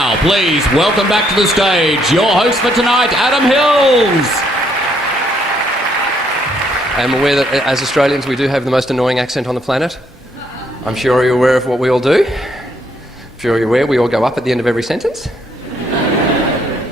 Now, please welcome back to the stage your host for tonight, Adam Hills. I am aware that as Australians we do have the most annoying accent on the planet. I'm sure you're aware of what we all do. I'm sure you're aware we all go up at the end of every sentence.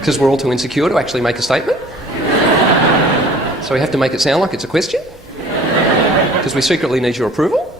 Because we're all too insecure to actually make a statement. So we have to make it sound like it's a question. Because we secretly need your approval.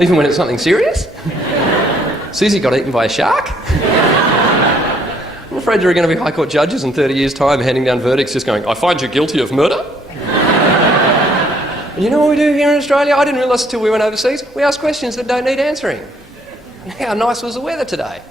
Even when it's something serious. Susie got eaten by a shark. I'm afraid there are going to be High Court judges in 30 years' time handing down verdicts just going, I find you guilty of murder. And you know what we do here in Australia? I didn't realise until we went overseas. We ask questions that don't need answering. How nice was the weather today?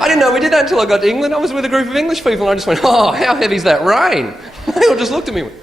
I didn't know we did that until I got to England. I was with a group of English people and I just went, oh, how heavy's that rain? They all just looked at me and went,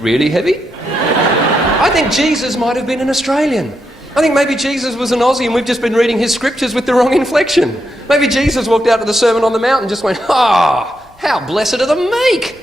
really heavy? I think Jesus might have been an Australian. I think maybe Jesus was an Aussie and we've just been reading his scriptures with the wrong inflection. Maybe Jesus walked out to the Sermon on the Mount and just went, oh, how blessed are the meek.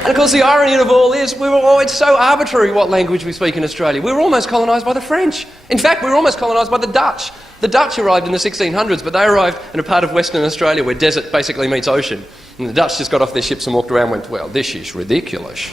And of course the irony of all is it's so arbitrary what language we speak in Australia. We were almost colonised by the French. In fact, we were almost colonised by the Dutch. The Dutch arrived in the 1600s, but they arrived in a part of Western Australia where desert basically meets ocean. And the Dutch just got off their ships and walked around and went, well, this is ridiculous.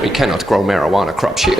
We cannot grow marijuana crops here.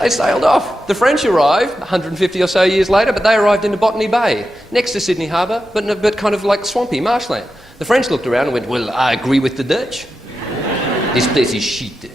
They sailed off. The French arrived 150 or so years later, but they arrived into Botany Bay, next to Sydney Harbour, but kind of like swampy marshland. The French looked around and went, well, I agree with the Dutch. This place is shit.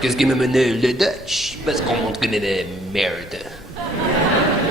Qu'est-ce que me menait le Dutch? Parce qu'on montre que de merde.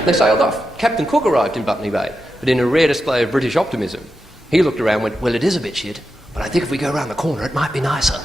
They sailed off. Captain Cook arrived in Botany Bay, but in a rare display of British optimism. He looked around and went, well, it is a bit shit, but I think if we go around the corner, it might be nicer.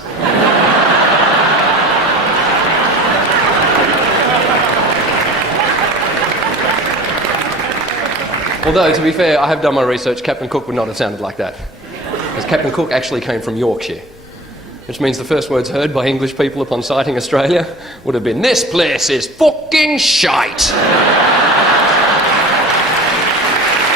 Although, to be fair, I have done my research, Captain Cook would not have sounded like that. Because Captain Cook actually came from Yorkshire. Which means the first words heard by English people upon sighting Australia would have been, this place is fucking shite.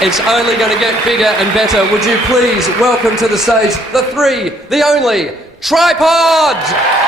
It's only going to get bigger and better. Would you please welcome to the stage the three, the only, Tripod!